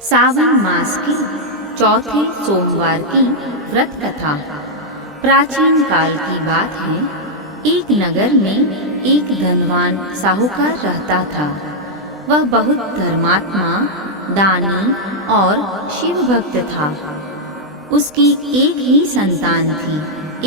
सावन मास के चौथे सोमवार की व्रत कथा। प्राचीन काल की बात है। एक नगर में एक धनवान साहूकार रहता था। वह बहुत धर्मात्मा, दानी और शिव भक्त था। उसकी एक ही संतान थी,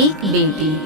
एक बेटी।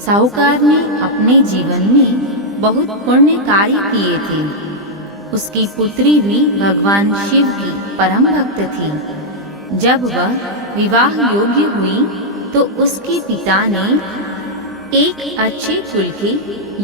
साहूकार ने अपने जीवन में बहुत पुण्य कार्य किए थे। उसकी पुत्री भी भगवान शिव की परम भक्त थी। जब वह विवाह योग्य हुई तो उसके पिता ने एक अच्छे कुल के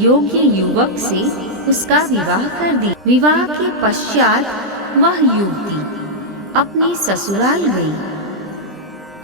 योग्य युवक से उसका विवाह कर दिया। विवाह के पश्चात वह युवती अपने ससुराल गई।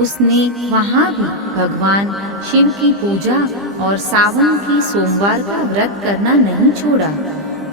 उसने वहाँ भी भगवान शिव की पूजा और सावन के सोमवार का व्रत करना नहीं छोड़ा।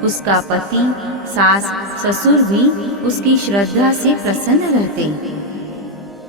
उसका पति, सास, ससुर भी उसकी श्रद्धा से प्रसन्न रहते।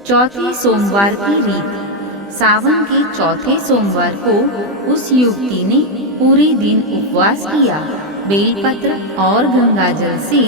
चौथे सोमवार की रीत। सावन के चौथे सोमवार को उस युवती ने पूरे दिन उपवास किया, बेलपत्र और गंगाजल से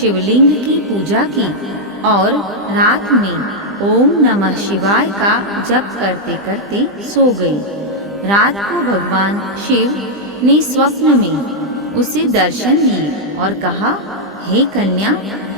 शिवलिंग की पूजा की और रात में ओम नमः शिवाय का जप करते करते सो गई। रात को भगवान शिव ने स्वप्न में उसे दर्शन दिए और कहा, हे कन्या,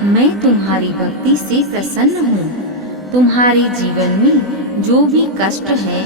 मैं तुम्हारी भक्ति से प्रसन्न हूँ। तुम्हारे जीवन में जो भी कष्ट है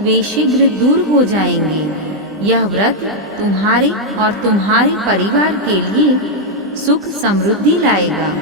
वे शीघ्र दूर हो जाएंगे। यह व्रत तुम्हारे और तुम्हारे परिवार के लिए सुख समृद्धि लाएगा।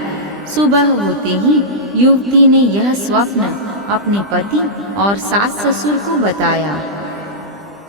सुबह होते ही युवती ने यह स्वप्न अपने पति और सास ससुर को बताया।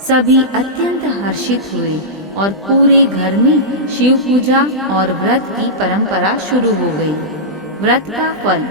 सभी अत्यंत हर्षित हुए और पूरे घर में शिव पूजा और व्रत की परंपरा शुरू हो गई। व्रत का फल।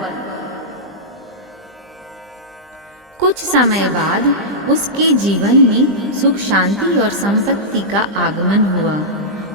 कुछ समय बाद उसके जीवन में सुख शांति और संपत्ति का आगमन हुआ।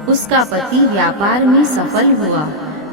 उसका पति व्यापार में सफल हुआ,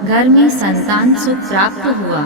घर में संतान सुख प्राप्त हुआ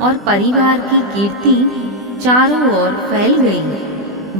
और परिवार की कीर्ति चारों ओर फैल गई।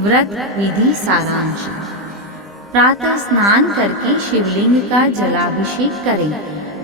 व्रत विधि सारांश। प्रातः स्नान करके शिवलिंग का जलाभिषेक करें।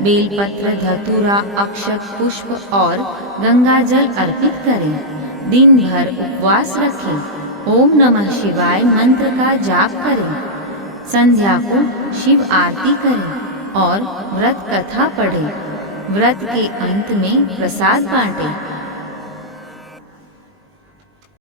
बेलपत्र, धतूरा, अक्षत, पुष्प और गंगाजल अर्पित करें। दिन भर उपवास रखें। ओम नमः शिवाय मंत्र का जाप करें। संध्या को शिव आरती करें और व्रत कथा पढ़ें। व्रत के अंत में प्रसाद बांटें।